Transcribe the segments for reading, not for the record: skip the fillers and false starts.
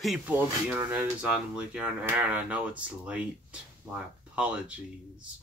People, the internet is on Leaking on Air, and I know it's late. My apologies.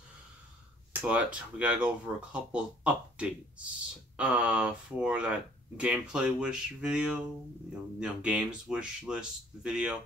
But we gotta go over a couple of updates for that gameplay wish video, you know, games wish list video.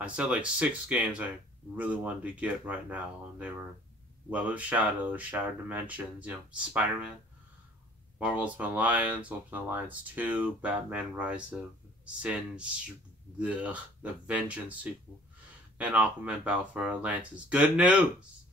I said like 6 games I really wanted to get right now, and they were Web of Shadows, Shattered Dimensions, you know, Spider-Man, Marvel Ultimate Alliance, Ultimate Alliance 2, Batman Rise of Sin, the Vengeance sequel, and Aquaman Battle for Atlantis. Good news!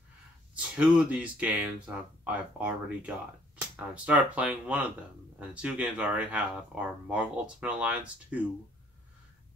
2 of these games I've already got. I've started playing one of them, and the 2 games I already have are Marvel Ultimate Alliance 2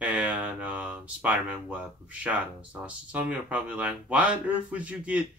and Spider-Man Web of Shadows. Now, some of you are probably like, why on earth would you get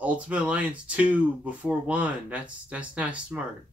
Ultimate Alliance 2 before 1? That's not smart.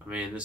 I mean,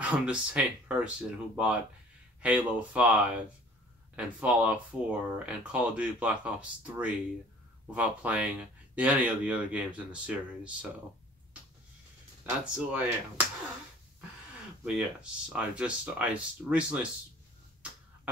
I'm the same person who bought Halo 5 and Fallout 4 and Call of Duty Black Ops 3 without playing any of the other games in the series, so that's who I am. But yes, I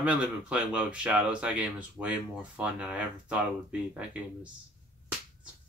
mainly been playing Web of Shadows. That game is way more fun than I ever thought it would be. That game it's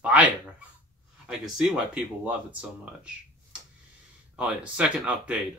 fire. I can see why people love it so much. Oh yeah, second update,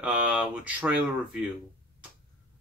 with trailer review.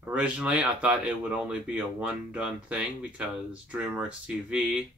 Originally, I thought it would only be a one-done thing because DreamWorks TV,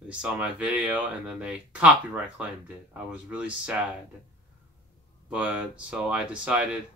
they saw my video and then they copyright claimed it. I was really sad. But, so I decided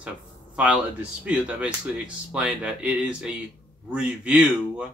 to file a dispute that basically explained that it is a review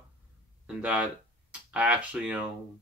and that I actually, you know,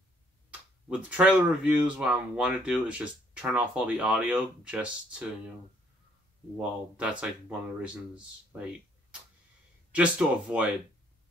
with trailer reviews, what I want to do is just turn off all the audio just to, you know, well, that's like one of the reasons, like, just to avoid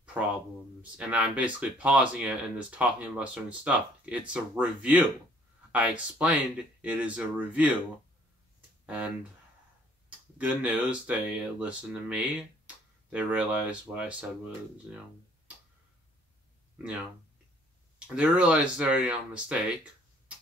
problems. And I'm basically pausing it and just talking about certain stuff. It's a review. I explained it is a review. And good news, they listened to me. They realized what I said was, they realized their mistake,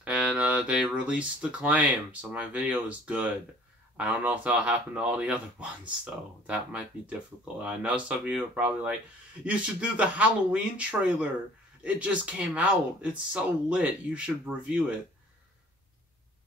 and they released the claim. So my video is good. I don't know if that'll happen to all the other ones, though. That might be difficult. I know some of you are probably like, you should do the Halloween trailer. It just came out. It's so lit. You should review it.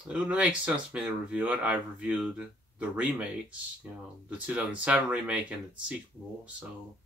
It would make sense for me to review it. I've reviewed the remakes, you know, the 2007 remake and its sequel, so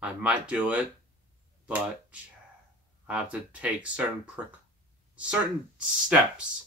I might do it, but I have to take certain steps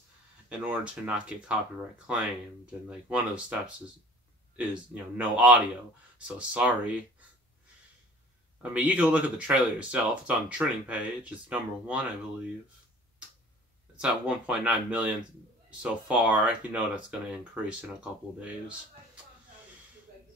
in order to not get copyright claimed, and like one of those steps is you know, no audio. So sorry. I mean, you can look at the trailer yourself. It's on the trending page. It's #1, I believe. It's at 1.9 million so far. You know that's going to increase in a couple of days.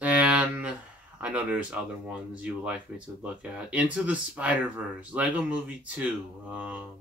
And I know there's other ones you would like me to look at. Into the Spider-Verse, Lego Movie 2,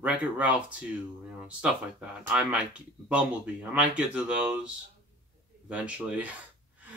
Wreck-It Ralph 2, you know, stuff like that. Bumblebee, I might get to those eventually.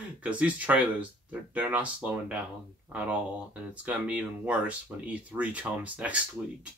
Because these trailers, they're not slowing down at all. And it's going to be even worse when E3 comes next week.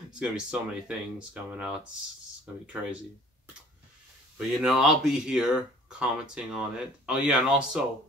There's going to be so many things coming out. It's going to be crazy. But, you know, I'll be here commenting on it. Oh, yeah, and also,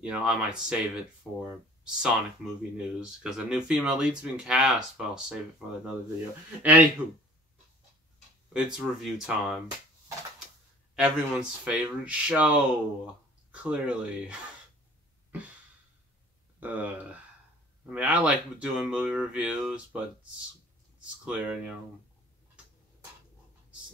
you know, I might save it for Sonic movie news. Because a new female lead's been cast. But I'll save it for another video. Anywho, it's review time. Everyone's favorite show. Clearly. I mean, I like doing movie reviews, but it's clear, you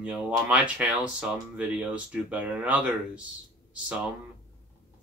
know, on my channel, some videos do better than others. Some,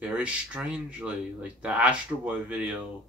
very strangely, like the Astro Boy video.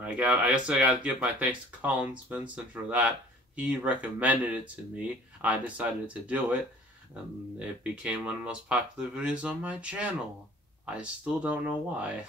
I guess I gotta give my thanks to Collins Vincent for that. He recommended it to me. I decided to do it, and it became one of the most popular videos on my channel. I still don't know why.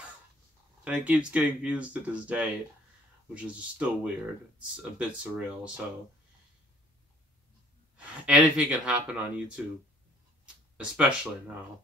And it keeps getting views to this day, which is still weird. It's a bit surreal, so anything can happen on YouTube, especially now.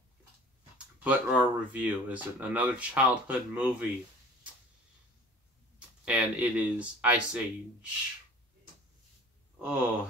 But our review is another childhood movie, and it is Ice Age. Oh,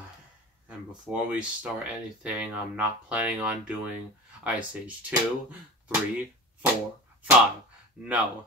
and before we start anything, I'm not planning on doing Ice Age 2, 3, 4, 5. No.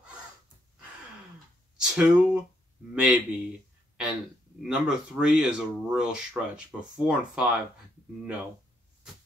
2, maybe. And number 3 is a real stretch. But 4 and 5, no.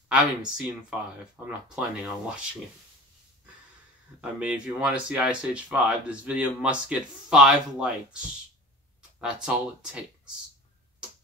I haven't even seen 5. I'm not planning on watching it. I mean, if you want to see Ice Age 5, this video must get 5 likes. That's all it takes.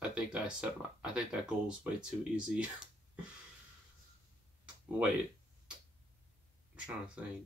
I think that goal is way too easy. Wait. I'm trying to think.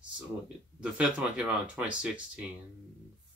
So wait, the 5th one came out in 2016.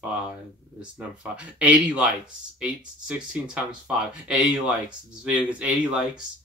5 is number 5. 80 likes. 16 times 5. 80 likes. This video gets 80 likes.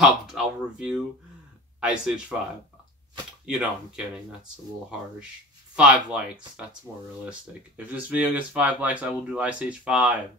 I'll review Ice Age 5. You know I'm kidding. That's a little harsh. 5 likes. That's more realistic. If this video gets 5 likes, I will do Ice Age 5.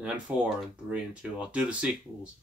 And 4 and 3 and 2. I'll do the sequels.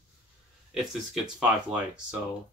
If this gets 5 likes. So,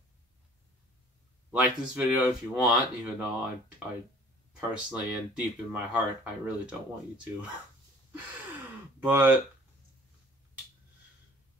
like this video if you want. Even though I personally and deep in my heart, I really don't want you to. But,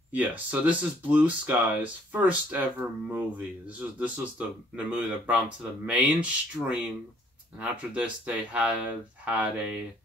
yeah, so this is Blue Sky's first ever movie. This was the movie that brought him to the mainstream. And after this, they have had a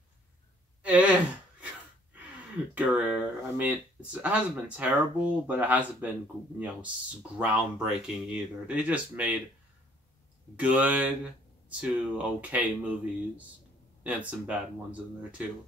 career. I mean, it hasn't been terrible, but it hasn't been, you know, groundbreaking either. They just made good to okay movies, and some bad ones in there too.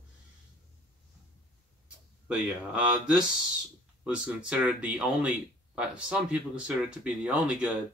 But yeah, this was considered the only. Some people consider it to be the only good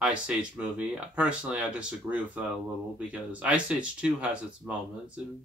Ice Age movie. Personally, I disagree with that a little because Ice Age 2 has its moments, and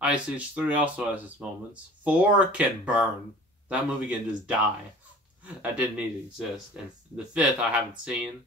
Ice Age 3 also has its moments. 4 can burn. That movie can just die. That didn't need to exist. And the 5th I haven't seen.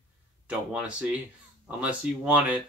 Don't want to see. Unless you want it.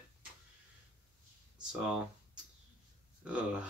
So, the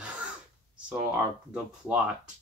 plot.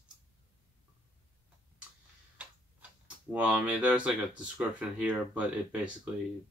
Well, I mean, there's like a description here, but it basically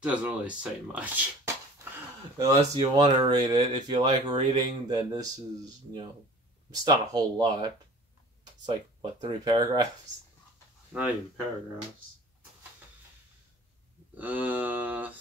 doesn't really say much. Unless you want to read it. If you like reading, then this is, you know, it's not a whole lot. It's like, what, 3 paragraphs? Not even paragraphs. Oh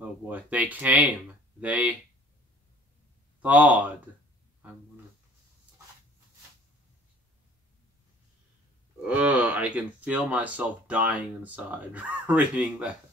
boy. They came. They thawed. I can feel myself dying inside reading that.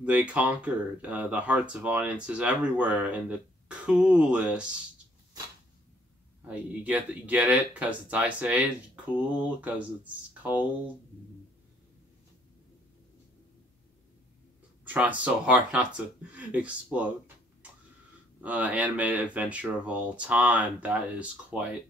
They conquered the hearts of audiences everywhere in the coolest. You get it because it's Ice Age. Cool because it's cold. I'm trying so hard not to explode. Animated adventure of all time. That is quite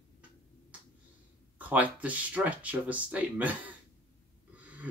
the stretch of a statement.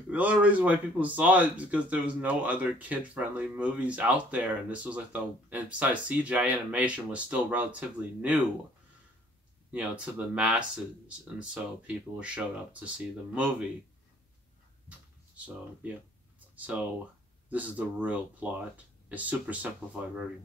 The only reason why people saw it is because there was no other kid-friendly movies out there, and this was like and besides CGI animation was still relatively new, you know, to the masses, and so people showed up to see the movie. So, yeah. So, this is the real plot. A super simplified version.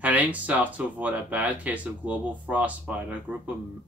Heading south to avoid a bad case of global frostbite, a group of...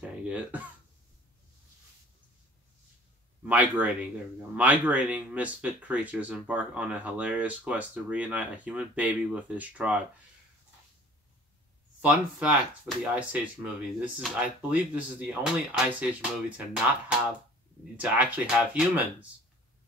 Dang it. Migrating misfit creatures embark on a hilarious quest to reunite a human baby with his tribe. Fun fact for the Ice Age movie. I believe this is the only Ice Age movie to actually have humans.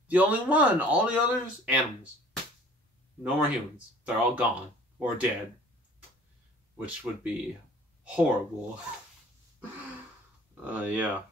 The only one. All the others, animals. No more humans. They're all gone. Or dead. Which would be horrible. Yeah.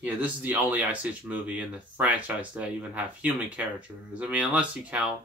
Yeah, this is the only Ice Age movie in the franchise that even have human characters. I mean, unless you count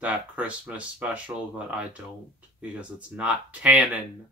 that Christmas special, but I don't, because it's not canon.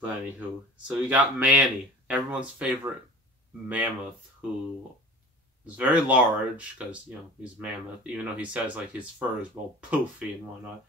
But anywho, so we got Manny, everyone's favorite mammoth, who is very large, because, you know, he's mammoth, even though he says, like, his fur is all poofy and whatnot.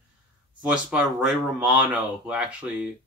Voiced by Ray Romano, who actually...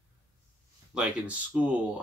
Like in school,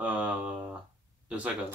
it was like a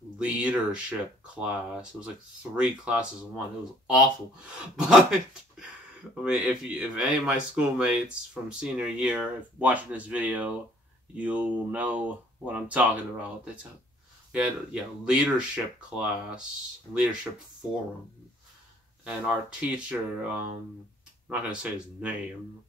leadership class. It was like 3 classes in one. It was awful. But I mean, if any of my schoolmates from senior year if watching this video, you'll know what I'm talking about. We had leadership class, leadership forum, and our teacher, I'm not gonna say his name,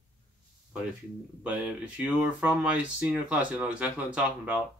but if you were from my senior class, you know exactly what I'm talking about.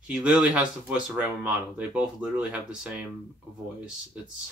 He literally has the voice of Ray Romano. They both literally have the same voice.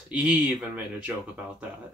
He even made a joke about that.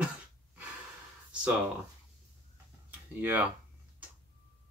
So, yeah,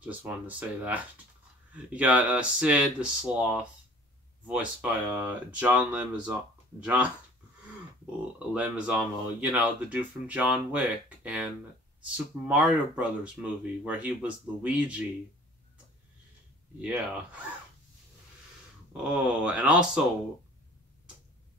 just wanted to say that. You got Sid the Sloth, voiced by John Leguizamo. You know, the dude from John Wick and Super Mario Brothers movie where he was Luigi. Yeah. Oh, and also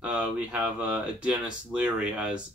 we have Dennis Leary as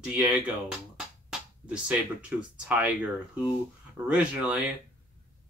Diego, the saber-toothed tiger, who originally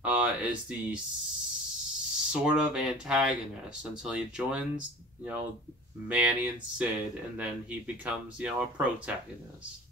is the sort of antagonist until he joins, you know, Manny and Sid, and then he becomes, you know, a protagonist.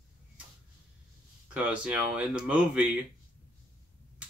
Because, you know, in the movie,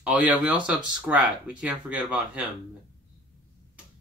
oh yeah, we also have Scrat. We can't forget about him.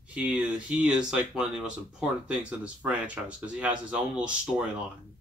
He is like one of the most important things in this franchise because he has his own little storyline.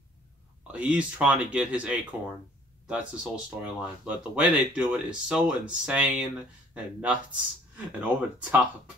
He's trying to get his acorn. That's his whole storyline. But the way they do it is so insane and nuts and over the top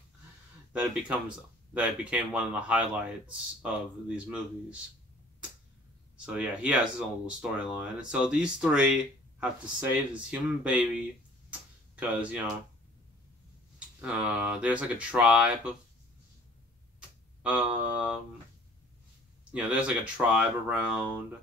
that it became one of the highlights of these movies. So yeah, he has his own little storyline. And so these three have to save this human baby because, you know, there's like a tribe of, there's like a tribe around,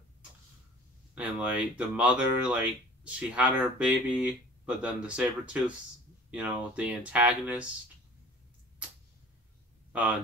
and like the mother, like she had her baby, but then the saber-tooth, you know, the antagonist,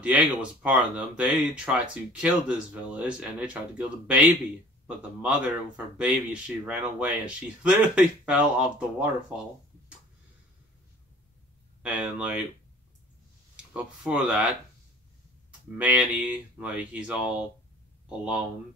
Diego was a part of them. They tried to kill this village, and they tried to kill the baby, but the mother with her baby, she ran away, and she literally fell off the waterfall. And, like, but before that, Manny, like, he's all alone.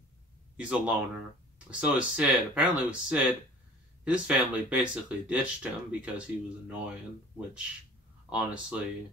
He's a loner. So is Sid. Apparently with Sid, his family basically ditched him because he was annoying, which, honestly,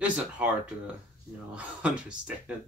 isn't hard to, you know, understand.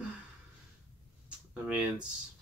I mean, it's,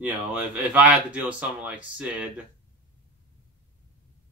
you know, if I had to deal with someone like Sid,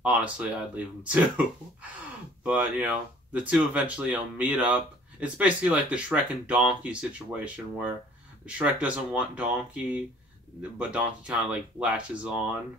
honestly, I'd leave him too. But, you know, the two eventually, you know, meet up. It's basically like the Shrek and Donkey situation where Shrek doesn't want Donkey, but Donkey kind of like latches on,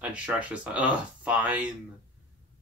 and Shrek's just like, ugh, fine.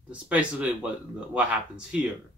That's basically what happens here.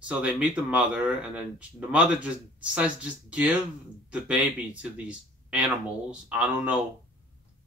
So they meet the mother, and then the mother just decides to just give the baby to these animals. I don't know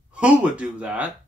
who would do that.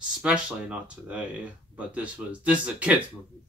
Especially not today, but this is a kid's movie.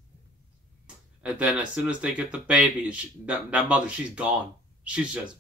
And then as soon as they get the baby, that mother, she's gone. She's just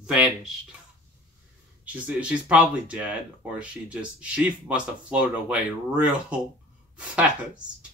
vanished. She's probably dead, or she must have floated away real fast.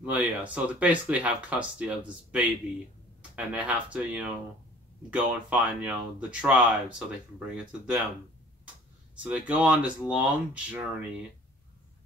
Well, yeah, so they basically have custody of this baby, and they have to, you know, go and find, you know, the tribe so they can bring it to them. So they go on this long journey.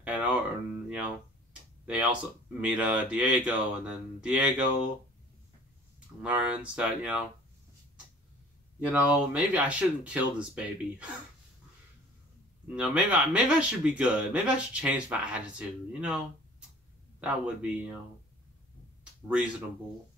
And, you know, they also meet Diego, and then Diego learns that, you know, maybe I shouldn't kill this baby. You know, maybe I should be good. Maybe I should change my attitude. You know, that would be, you know, reasonable.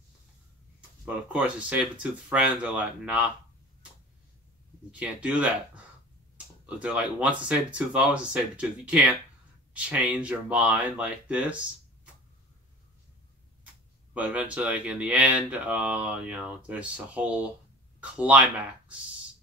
But of course, his saber-toothed friends are like, nah, you can't do that. They're like, once a saber-tooth, always a saber-tooth. You can't change your mind like this. But eventually, like in the end, you know, there's a whole climax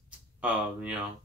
of, you know,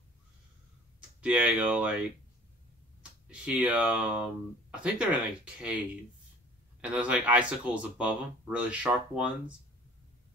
Diego, like, he, I think they're in a cave, and there's like icicles above them, really sharp ones.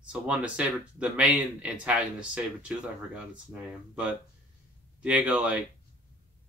So the main antagonist, Sabretooth, I forgot its name, but Diego, like,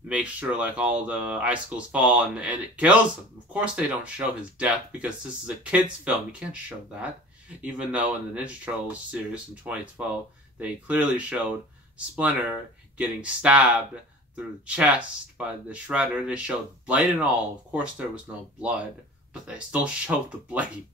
makes sure, like, all the icicles fall, and it kills him. Of course they don't show his death, because this is a kid's film. You can't show that. Even though in the Ninja Turtles series in 2012, they clearly showed Splinter getting stabbed through the chest by the Shredder. They showed blade and all. Of course, there was no blood, but they still showed the blade.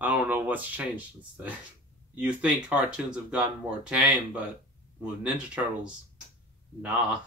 I don't know what's changed since then. You think cartoons have gotten more tame, but with Ninja Turtles, nah.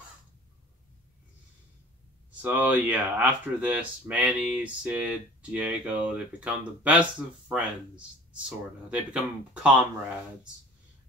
So yeah, after this, Manny, Sid, Diego, they become the best of friends, sorta. They become comrades.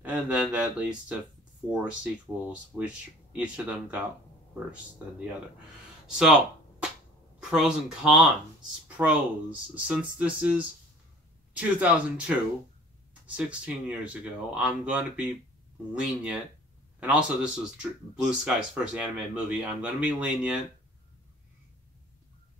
And then that leads to 4 sequels, which each of them got worse than the other. So, pros and cons. Pros. Since this is 2002, 16 years ago, I'm going to be lenient. And also, this was Blue Sky's first animated movie. I'm going to be lenient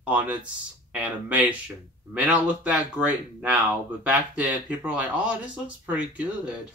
on its animation. It may not look that great now, but back then, people were like, oh, this looks pretty good.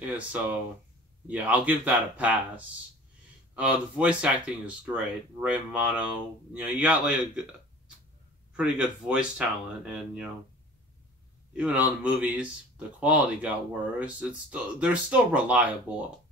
Yeah, so, yeah, I'll give that a pass. The voice acting is great. Ray Romano, you got like a pretty good voice talent, and even on the movies, the quality got worse. They're still reliable.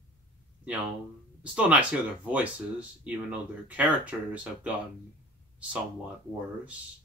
It's still nice to hear their voices, even though their characters have gotten somewhat worse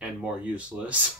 and more useless.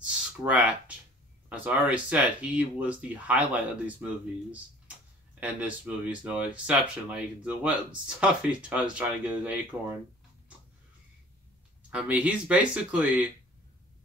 Scrat. As I already said, he was the highlight of these movies. And this movie is no exception. Like, what stuff he does trying to get his acorn. I mean, he's basically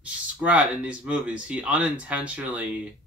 Scrat in these movies. He unintentionally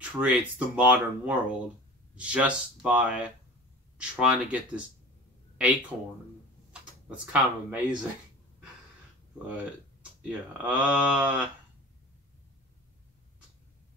creates the modern world just by trying to get this acorn. That's kind of amazing. But, yeah.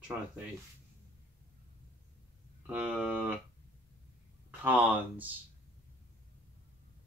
Trying to think. Cons.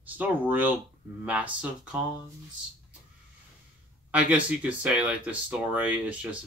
There's no real massive cons. I guess you could say like the story is just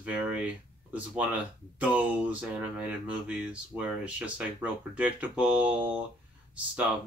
was one of those animated movies where it's just like real predictable stuff,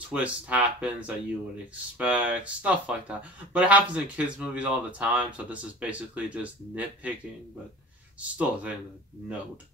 twist happens that you would expect, stuff like that. But it happens in kids' movies all the time, so this is basically just nitpicking, but still a thing to note.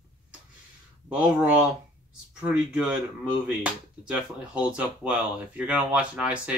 But overall, it's a pretty good movie. It definitely holds up well. If you're going to watch an Ice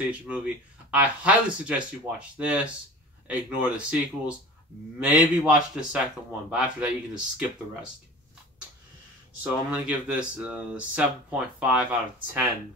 Age movie, I highly suggest you watch this, ignore the sequels, maybe watch the second one, but after that you can just skip the rest. So I'm going to give this a 7.5 out of 10.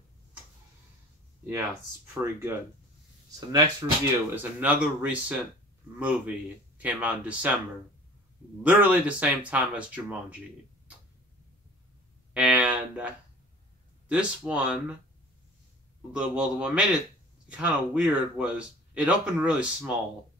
Yeah, it's pretty good. So next review is another recent movie. Came out in December. Literally the same time as Jumanji. And this one, what made it kind of weird was it opened really small.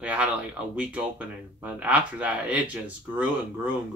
Like I had a weak opening, but after that it just grew and grew and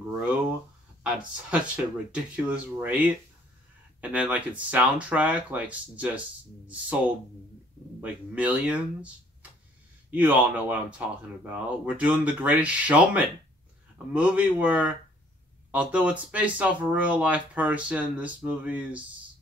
grew at such a ridiculous rate. And then its soundtrack just sold millions. You all know what I'm talking about. We're doing The Greatest Showman, a movie where, although it's based off a real life person, this movie's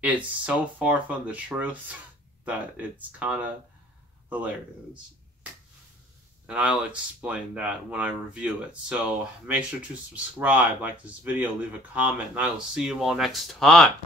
it's so far from the truth that it's kind of hilarious. And I'll explain that when I review it. So make sure to subscribe, like this video, leave a comment, and I will see you all next time.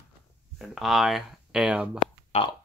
And I am out.